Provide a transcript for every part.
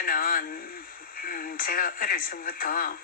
저는 제가 어릴 적부터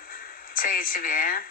저희 집에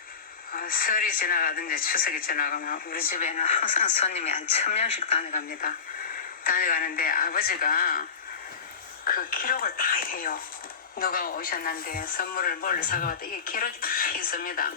설이 지나가든지 추석이 지나가면 우리 집에는 항상 손님이 한 1000명씩 다녀갑니다. 다녀가는데 아버지가 그 기록을 다 해요. 누가 오셨는데 선물을 뭘 사가왔다, 이게 기록이 다 있습니다.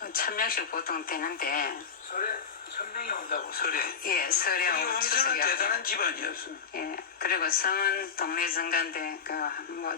1000명씩 보통 되는데. 설에 1000명이 온다고, 설에? 예, 설에 우리 엄청난 대단한 집안이었어. 예, 그리고 성은 동네 정가인데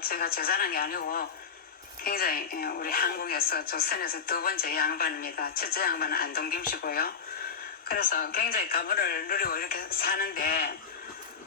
제가 제 자랑이 아니고 굉장히 우리 한국에서 조선에서 두 번째 양반입니다. 첫째 양반은 안동김 씨고요. 그래서 굉장히 가부를 누리고 이렇게 사는데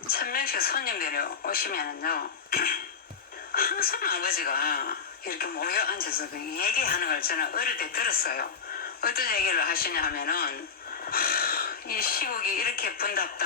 1000명씩 손님들이 오시면은요 항상 아버지가 이렇게 모여 앉아서 그 얘기하는 걸 저는 어릴 때 들었어요. 어떤 얘기를 하시냐 하면은 이 시국이 이렇게 분답다.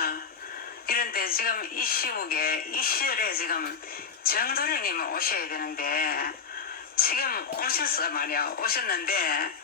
이런데 지금 이 시국에 이 시절에 지금 정도령님이 오셔야 되는데 지금 오셨어 말이야. 오셨는데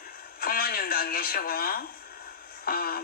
부모님도 안 계시고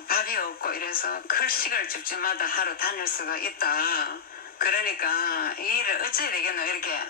밥이 없고 이래서 글씨를 집집마다 하러 다닐 수가 있다. 그러니까 이 일을 어찌해야 되겠노 이렇게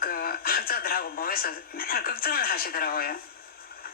그 학자들하고 모여서 맨날 걱정을 하시더라고요.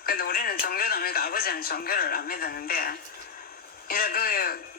근데 우리는 종교도 안 믿고 아버지는 종교를 안 믿었는데 이제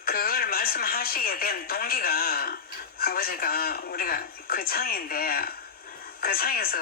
그걸 말씀하시게 된 동기가 아버지가 우리가 그 창인데 그 창에서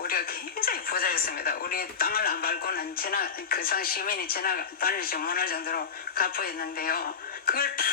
우리가 굉장히 부자였습니다. 우리 땅을 안 밟고는 그 상 시민이 지나다니지 못할 정도로 가부였는데요. 그걸 다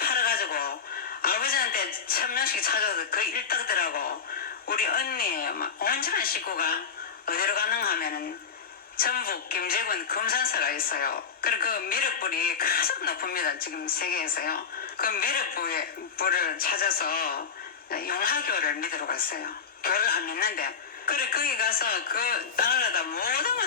팔아가지고 아버지한테 1000명씩 찾아서 그 일당들하고 우리 언니 온전한 식구가 어디로 가는가 하면은 전북 김제군 금산사가 있어요. 그리고 그 미륵불이 가장 높습니다. 지금 세계에서요. 그 미륵불을 찾아서 용화교를 믿으러 갔어요. 교를 안 믿는데. 그래 거기 가서 그 땅을 갖다 모든 걸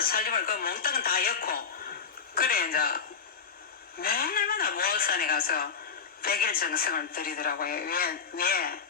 살림을 그 몽땅 다 엮고 그래 이제 맨날마다 모악산에 가서 100일 정성을 들이더라고요. 왜?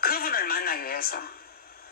그분을 만나기 위해서.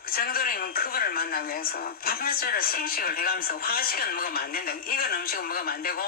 정도령님은 그분을 만나기 위해서 밤낮으로 생식을 해가면서 화식은 먹으면 안 된다. 이건 음식은 먹으면 안 되고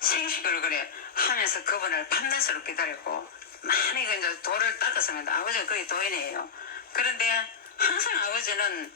생식을 그래 하면서 그분을 밤낮으로 기다렸고 많이 이제 돌을 닦았습니다. 아버지가 거의 도인이에요. 그런데 항상 아버지는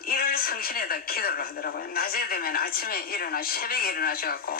일을 성신에다 기도를 하더라고요. 낮에 되면 아침에 새벽에 일어나셔갖고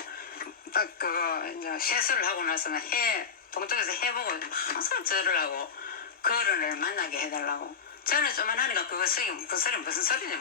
딱 이제 세수를 하고 나서는 동쪽에서 해 보고 항상 절을 하고 그 어른을 만나게 해달라고. 저는 좀만 하니까 그 소리 무슨 소리인지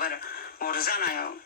모르잖아요.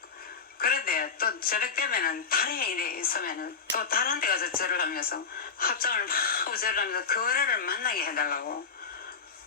그런데 또 저녁 때면은 달에 일에 있으면은 또 달한테 가서 절을 하면서 합장을 막 하고 절을 하면서 그 어른을 만나게 해달라고.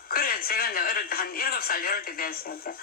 그래 제가 이제 어릴 때 한 7살 이럴 때 됐을 때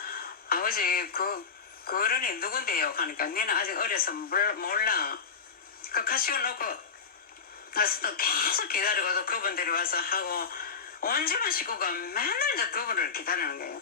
아버지 그 어른이 누군데요? 하니까 니는 아직 어려서 몰라. 그 가시고 놓고 나서 또 계속 기다리고도 그분들이 와서 하고 온 집안 식구가 맨날 이제 그분을 기다리는 거예요.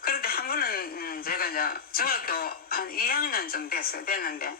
그런데 한 번은 제가 이제 중학교 한 2학년 정도 됐는데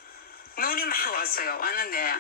눈이 막 왔어요. 왔는데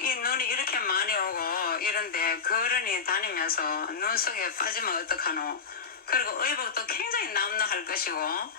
이 눈이 이렇게 많이 오고 이런데 그 어른이 다니면서 눈 속에 빠지면 어떡하노. 그리고 의복도 굉장히 남루할 것이고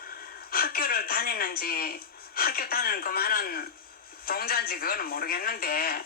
학교를 다니는지 학교 다니는 그만한 동자인지 그거는 모르겠는데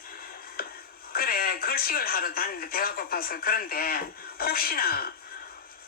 그래 글식을 하러 다니는데 배가 고파서. 그런데 혹시나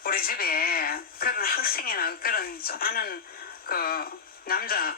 우리 집에 그런 학생이나 그런 조그마한 그 남자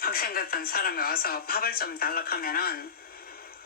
학생 같은 사람이 와서 밥을 좀 달라고 하면은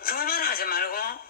두 말 하지 말고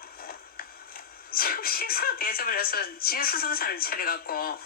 지금 식사 대접을 해서 진수성찬을 차려갖고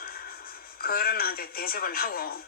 그 어른한테 대접을 하고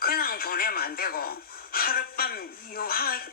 그냥 보내면 안 되고 하룻밤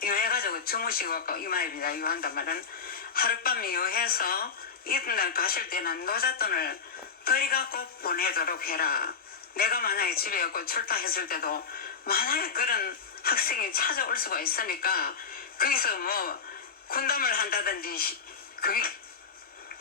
유해가지고 주무시고 갖고 이 말입니다. 유한단 말은 하룻밤 유해서 이튿날 가실 때는 노잣돈을 버리갖고 보내도록 해라. 내가 만약에 집에 없고 출타했을 때도 만약에 그런 학생이 찾아올 수가 있으니까 거기서 군담을 한다든지 그게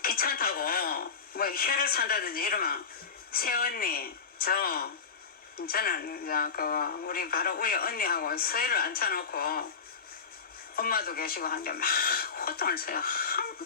기차 타고 혀를 산다든지 이러면 새언니 저는 우리 바로 위에 언니하고 서희를 앉혀놓고 엄마도 계시고 하는데 막 호통을 쳐요.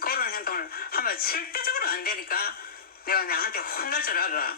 그런 행동을 하면 절대적으로 안 되니까 내가 나한테 혼날 줄 알아.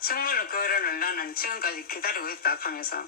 정말로 그 어른을 나는 지금까지 기다리고 있다 하면서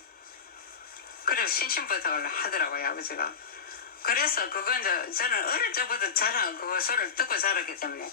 그래서 신신부탁을 하더라고요 아버지가. 그래서 그건 저는 어릴 적부터 그 소리를 듣고 자랐기 때문에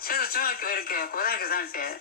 저도 중학교 이렇게 고등학교 다닐 때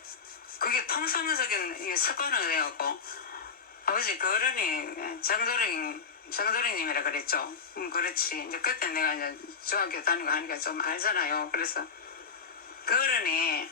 그게 통상적인 이 습관화가 돼갖고 아버지 그 어른이 정도령님이라 그랬죠. 그렇지. 이제 그때 내가 이제 중학교 다니고 하니까 좀 알잖아요. 그래서 그 어른이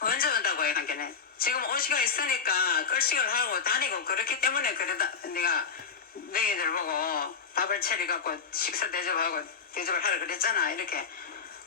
언제 온다고 해가지고 지금 오시가 있으니까 걸식을 하고 다니고 그렇기 때문에 그러다 내가 너희들 보고 밥을 차려갖고 식사 대접을 하라 그랬잖아. 이렇게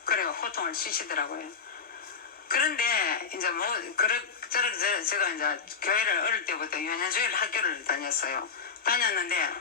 그래 호통을 치시더라고요. 그런데 이제 뭐 그럭저럭 제가 이제 교회를 어릴 때부터 유년주일 학교를 다녔어요. 다녔는데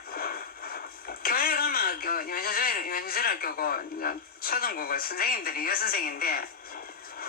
교회 가면 유년주일 학교고 이제 초등부고 선생님들이 여선생인데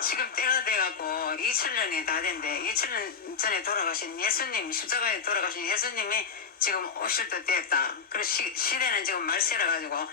지금 때가 돼갖고 2000년이 다 됐는데 2000년 전에 돌아가신 예수님 십자가에 돌아가신 예수님이 지금 오실 때 됐다. 그리고 시대는 지금 말세라 가지고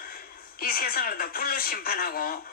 이 세상을 다 불로 심판하고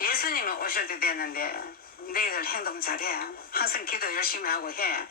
예수님이 오실 때 됐는데 너희들 행동 잘해. 항상 기도 열심히 하고 해.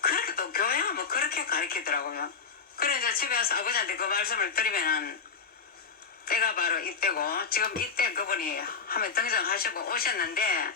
그렇게 또 교회 하면 그렇게 가르치더라고요. 그래 이제 집에 와서 아버지한테 그 말씀을 드리면은 때가 바로 이때고 지금 이때 그분이 하면 등장하시고 오셨는데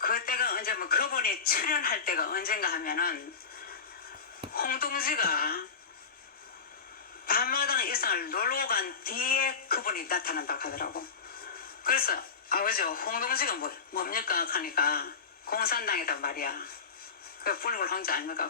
그때가 언제 뭐 그분이 출연할 때가 언젠가 하면은 홍동지가 밤마당 이상을 놀고 간 뒤에 그분이 나타난다고 하더라고. 그래서 아버지 홍동지가 뭡니까 하니까 공산당이다 말이야. 그 불굴 황제 아닙니까?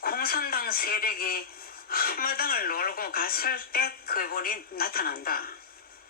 공산당 세력이 한마당을 놀고 갔을 때 그분이 나타난다.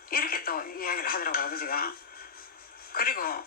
이렇게 또 이야기를 하더라고 아버지가. 그리고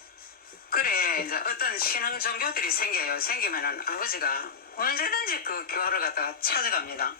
그래 이제 어떤 신앙 종교들이 생기면은 아버지가 언제든지 그 교회를 갖다가 찾아갑니다.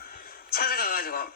찾아가가지고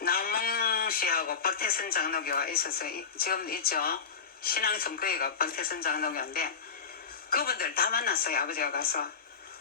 남몽 씨하고 박태선 장로교가 있어서 지금 있죠. 신앙 종교회가 박태선 장로교인데 그분들 다 만났어요. 아버지가 가서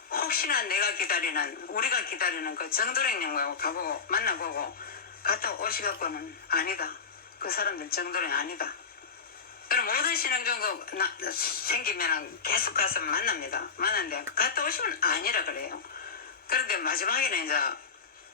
혹시나 우리가 기다리는 그 정도령님하고 가보고 만나보고 갔다 오시갖고는 아니다. 그 사람들 정도령이 아니다. 그럼 모든 신앙종교 생기면 계속 가서 만납니다. 만났는데 갔다 오시면 아니라 그래요. 그런데 마지막에는 이제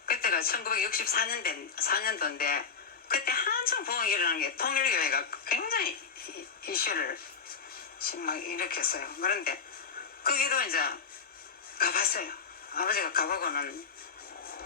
그때가 1964년도인데 그때 한참 부흥이 일어난 게 통일교회가 굉장히 이슈를 막 일으켰어요. 그런데 거기도 이제 가봤어요. 아버지가 가보고는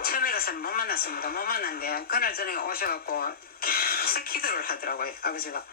처음에 가서는 못 만났습니다. 못 만났는데 그날 저녁에 오셔갖고 계속 기도를 하더라고요. 아버지가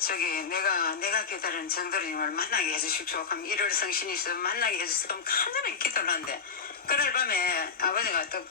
저기 내가 기다리는 정도령님을 만나게 해주십시오. 그럼 일월 성신이 있어 만나게 해주십시오. 그럼 간절히 기도를 하는데 그날 밤에 아버지가 또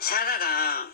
자다가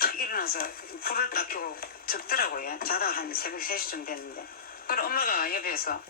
탁 일어나서 불을 딱 켜고 적더라고요. 자다가 한 새벽 3시쯤 됐는데 그럼 엄마가 옆에서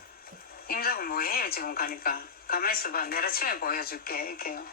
임자고 뭐해요 지금 가니까 가만히 있어봐 내일 아침에 보여줄게 이렇게요.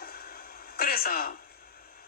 그래서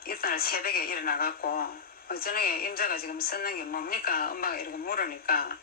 이튿날 새벽에 일어나갖고 저녁에 임자가 지금 썼는 게 뭡니까 엄마가 이렇게 물으니까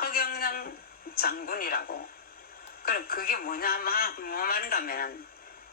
허경영 장군이라고. 그럼 그게 뭐 말인가 하면은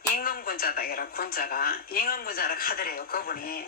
임금군자다 이라 군자가 임금군자라 하더래요. 그분이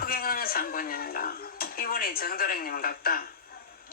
허경영 장군이라 이분이 정도령님 같다.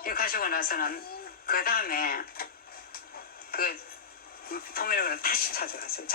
이렇게 하시고 나서는 그 다음에 그 통일교를 다시 찾아갔어요.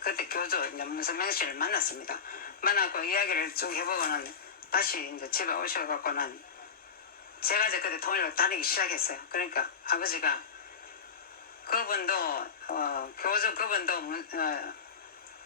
그때 교주 문선명 씨를 만났습니다. 만나고 이야기를 쭉 해보고는 다시 이제 집에 오셔갖고는 제가 이제 그때 통일교 다니기 시작했어요. 그러니까 아버지가 그분도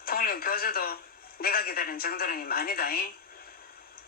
통일교 교주도 내가 기다리는 정도령님 아니다.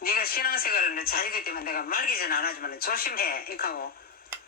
네가 신앙생활을 자유기 때문에 내가 말기 전 안 하지만 조심해 이렇게 하고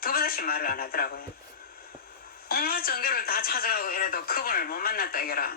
두 번씩 말을 안 하더라고요. 온갖 종교를 다 찾아가고 이래도 그분을 못 만났다 이거라.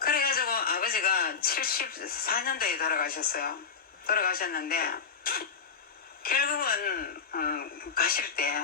그래가지고 아버지가 74년도에 돌아가셨어요. 돌아가셨는데 결국은 가실 때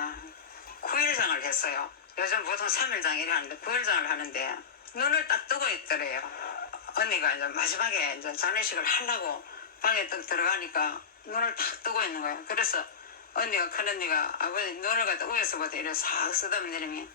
9일장을 했어요. 요즘 보통 3일장 이래 하는데 9일장을 하는데 눈을 딱 뜨고 있더래요. 언니가 이제 마지막에 이제 장례식을 하려고 방에 딱 들어가니까 눈을 딱 뜨고 있는 거예요. 그래서 큰언니가 아버지 눈을 갖다 위에서부터 이렇게 싹 쓰다듬으니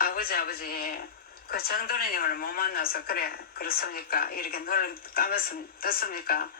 아버지 그 정도령님을 못 만나서 그렇습니까? 이렇게 눈을 떴습니까?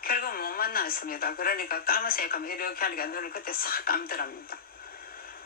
결국 못 만났습니다. 그러니까 까무세요 하면 이렇게 하니까 눈을 그때 싹 감더랍니다.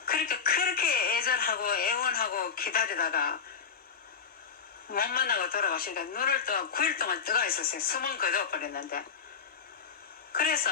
그렇게 애절하고 애원하고 기다리다가 못 만나고 돌아가시니까 눈을 떠 9일 동안 뜨가 있었어요. 숨은 거둬버렸는데. 그래서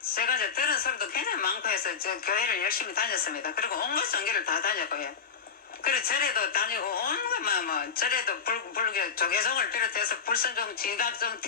제가 이제 들은 소리도 굉장히 많고 해서 저 교회를 열심히 다녔습니다. 그리고 온갖 종교를 다 다녔고요. 그래 절에도 다니고 온갖 뭐 절에도 불교 조계종을 비롯해서 불선종, 지각종,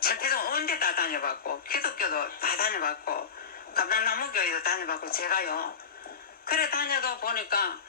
천태종 온 데 다 다녀봤고 기독교도 다 다녀봤고 감람나무 교회도 다녀봤고 제가요. 그래 다녀도 보니까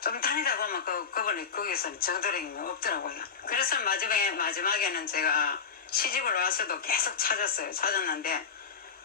좀 다니다 보면 그분이 거기서 정도령이 없더라고요. 그래서 마지막에는 제가 시집을 와서도 계속 찾았는데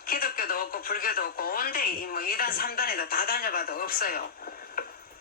기독교도 없고 불교도 없고 온데 뭐 2단 3단에도 다 다녀봐도 없어요.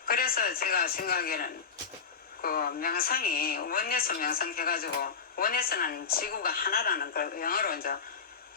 그래서 제가 생각에는 그 명상이 원예서 명상 해가지고 원예서는 지구가 하나라는 걸 영어로 이제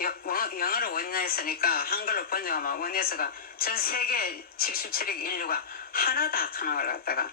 영어로 원예서니까 한글로 번역하면 원예서가 전 세계 77억 인류가 하나다 하는 걸 갖다가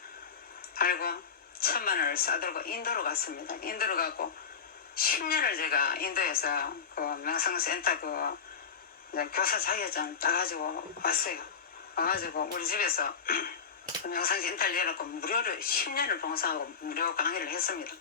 알고 1,000만 원을 싸들고 인도로 갔습니다. 인도로 가고 10년을 제가 인도에서 그 명상센터 그 교사 자격증 따가지고 왔어요. 와가지고 우리 집에서 명상센터를 열었고 무료로 10년을 봉사하고 무료 강의를 했습니다.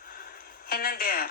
했는데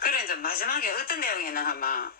그래 이제 마지막에 어떤 내용이 있나 하면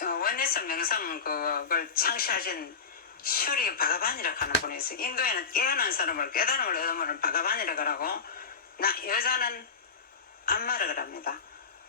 원예서 명상 그걸 창시하신 슈리 바가반이라고 하는 분이 있어요. 인도에는 깨어난 사람을 깨달음을 얻으면 바가반이라고 하고 여자는 안마라고 합니다.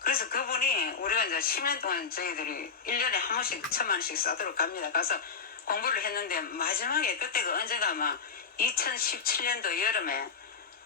그래서 그분이 우리가 이제 10년 동안 저희들이 1년에 한 번씩 1,000만 원씩 싸도록 갑니다. 가서 공부를 했는데 마지막에 그때가 언제가 막 2017년도 여름에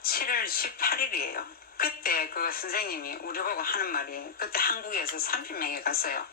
7월 18일이에요. 그때 그 선생님이 우리 보고 하는 말이 그때 한국에서 30명이 갔어요.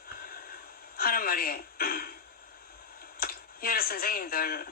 하는 말이 여러 선생님들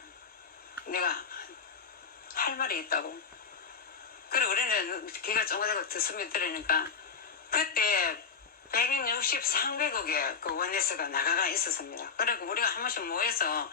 내가 할 말이 있다고. 그래 우리는 귀가 쫑긋하고 듣습니다 들으니까 그때 163개국의 그 원예스가 나가가 있었습니다. 그리고 우리가 한 번씩 모여서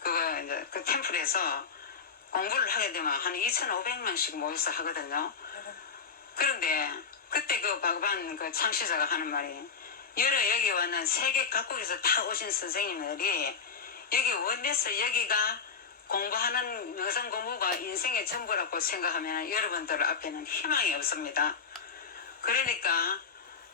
그 템플에서 공부를 하게 되면 한 2,500명씩 모여서 하거든요. 그런데 그때 그 바그반 그 창시자가 하는 말이 여러 여기 왔는 세계 각국에서 다 오신 선생님들이 여기 원예스 여기가 공부하는 명상 공부가 인생의 전부라고 생각하면 여러분들 앞에는 희망이 없습니다. 그러니까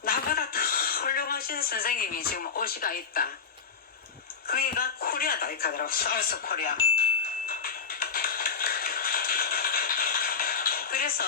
나보다 더 훌륭하신 선생님이 지금 오시가 있다. 그이가 코리아다 이렇게 하더라고. 사우스 코리아. 그래서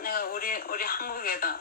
내가 우리 한국에다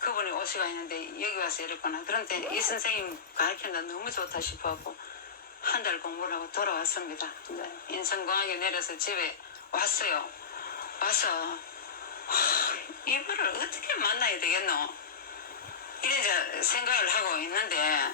그분이 오시가 있는데 여기 와서 이랬구나. 그런데 이 선생님 가르치는 데 너무 좋다 싶어갖고 한 달 공부를 하고 돌아왔습니다. 이제 인천공항에 내려서 집에 왔어요. 와서 이분을 어떻게 만나야 되겠노? 이래 이제 생각을 하고 있는데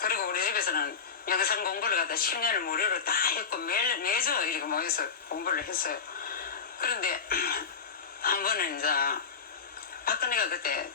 그리고 우리 집에서는 명상 공부를 갖다 10년을 무료로 다 했고 매주 이렇게 모여서 공부를 했어요. 그런데 한 번은 이제 박근혜가 그때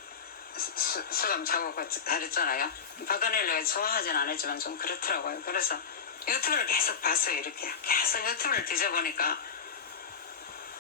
수감 차고 잘했잖아요. 박근혜를 좋아하진 않았지만 좀 그렇더라고요. 그래서 유튜브를 계속 봤어요. 이렇게 계속 유튜브를 뒤져보니까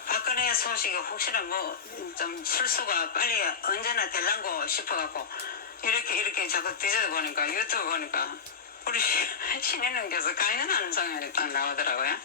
박근혜 소식이 혹시나 뭐 좀 출소가 빨리 언제나 될란고 싶어갖고 이렇게 자꾸 뒤져보니까 유튜브 보니까 우리 신혜님께서 강연하는 장면이 딱 나오더라고요.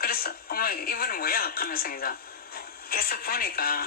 그래서 어머 이분은 뭐야 하면서 이제 계속 보니까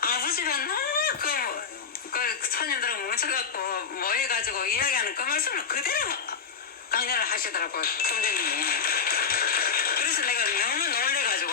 아버지가 너무 그 손님들하고 뭉쳐갖고 모여가지고 이야기하는 그 말씀을 그대로 강연을 하시더라고요. 선생님이. 그래서 내가 너무 놀래가지고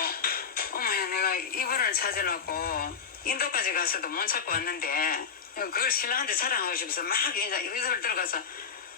어머야 내가 이분을 찾으려고 인도까지 가서도 못 찾고 왔는데 그걸 신랑한테 자랑하고 싶어서 막 이제 유튜브를 들어가서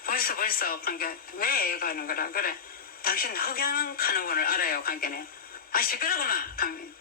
벌써 관계 왜 이거 하는 거라 그래 당신 흑양하는 분을 알아요 관계네 아 시끄러구나 강민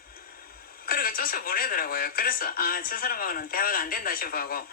그리고 쫓아 보내더라고요. 그래서 저 사람하고는 대화가 안 된다 싶어하고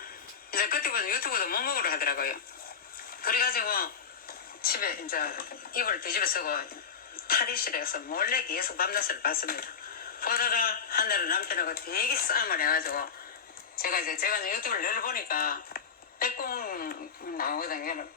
이제 그때부터 유튜브도 못 먹으러 하더라고요. 그래가지고 집에 이제 이불을 뒤집어 쓰고 탈의실에서 몰래 계속 밤낮을 봤습니다. 보다가 하늘을 남편하고 되게 싸움을 해가지고 제가 이제 유튜브를 열어보니까 백공 나오거든요.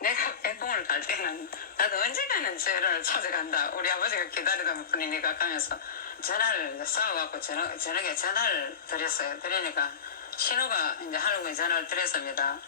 내가 백공을 갈 때는 나도 언젠가는 저를 찾아간다. 우리 아버지가 기다리던 분이니까 하면서 전화를 싸워갖고 저녁에 전화를 드렸어요. 드리니까 신호가 이제 할머니 전화를 드렸습니다.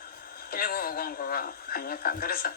1950 그거 아니니까. 그래서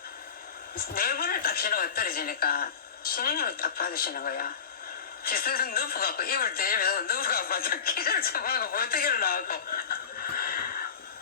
4번을 딱 신호가 떨어지니까 신인님을 딱 받으시는 거야. 비슷해서 누워갖고 입을 대면서 누워갖고 기절 쳐봐고 어떻게를 나왔고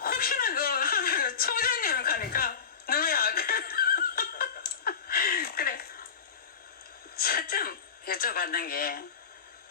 혹시나 그 총장님 가니까 누구야? 그래 첫째 여쭤봤는 게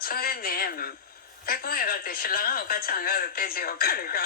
총장님 백공에 갈 때 신랑하고 같이 안 가도 되지요? 그러니까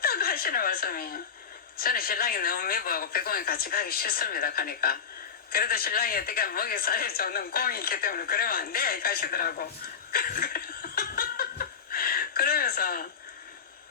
딱 하시는 말씀이 저는 신랑이 너무 미워하고 백공에 같이 가기 싫습니다. 하니까 그래도 신랑이 어떻게 목에 살이 쫓는 공이 있기 때문에 그러면 안 돼 가시더라고. 그러면서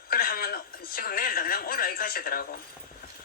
그래 한번 지금 내일 당장 오라 이 가시더라고.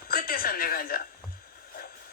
그때서 내가 이제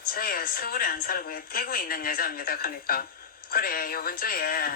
저희 서울에 안 살고 대구에 있는 여자입니다. 하니까 그래 요번 주에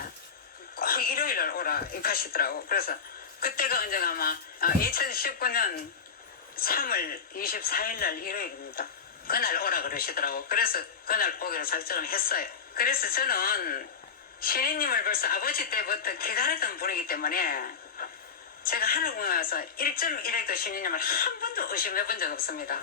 꼭 일요일날 오라 이 가시더라고. 그래서 그때가 언제가 아마 2019년 3월 24일날 일요일입니다. 그날 오라 그러시더라고. 그래서 그날 오기로 작정을 했어요. 그래서 저는 신인님을 벌써 아버지 때부터 기다렸던 분이기 때문에 제가 하늘공에 와서 1.1핵도 신인님을 한 번도 의심해 본 적 없습니다.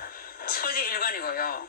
초지일관이고요.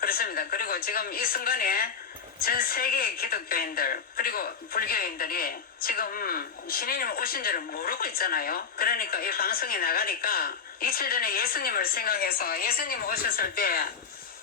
그렇습니다. 그리고 지금 이 순간에 전 세계의 기독교인들 그리고 불교인들이 지금 신인님 오신 줄을 모르고 있잖아요. 그러니까 이 방송에 나가니까 이틀 전에 예수님을 생각해서 예수님 오셨을 때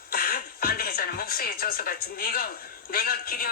다 반대했잖아요. 목소리 줘서가 내가 길이요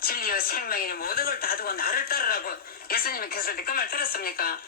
진리요 생명이니 모든 걸 다 두고 나를 따르라고 예수님이 했을 때 그 말 들었습니까?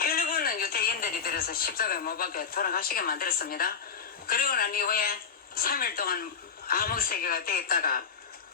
결국은 유대인들이 들어서 십자가에 못 박혀 돌아가시게 만들었습니다. 그리고 난 이후에 3일 동안 암흑세계가 되어 있다가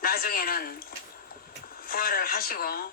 나중에는 부활을 하시고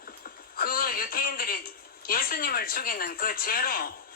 그 유대인들이 예수님을 죽이는 그 죄로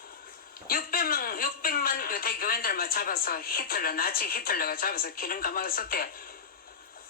600만 유대교인들만 잡아서 나치 히틀러가 잡아서 기름 감옥에 쏟대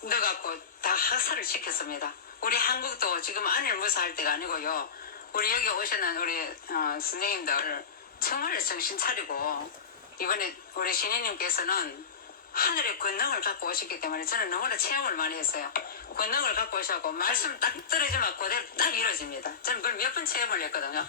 넣어갖고 다 학살을 시켰습니다. 우리 한국도 지금 안일 무사할 때가 아니고요. 우리 여기 오시는 우리 선생님들 정말 정신 차리고 이번에 우리 신인님께서는 하늘의 권능을 갖고 오셨기 때문에 저는 너무나 체험을 많이 했어요. 권능을 갖고 오셔서 말씀 딱 떨어지면 그대로 딱 이루어집니다. 저는 그걸 몇 번 체험을 했거든요.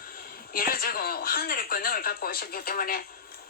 이루어지고 하늘의 권능을 갖고 오셨기 때문에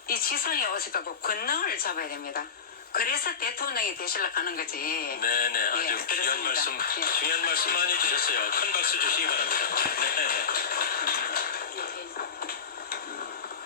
이 지상에 오셔서 권능을 잡아야 됩니다. 그래서 대통령이 되시려고 하는 거지. 네네, 아주 예, 귀한 말씀, 예. 중요한 말씀 많이 주셨어요. 큰 박수 주시기 바랍니다. 네.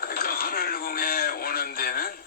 그러니까 하늘궁에 오는 데는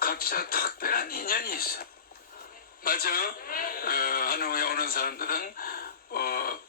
각자 특별한 인연이 있어. 맞죠? 하늘궁에 오는 사람들은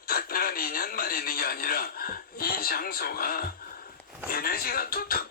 특별한 인연만 있는 게 아니라 이 장소가 에너지가 또 특별해.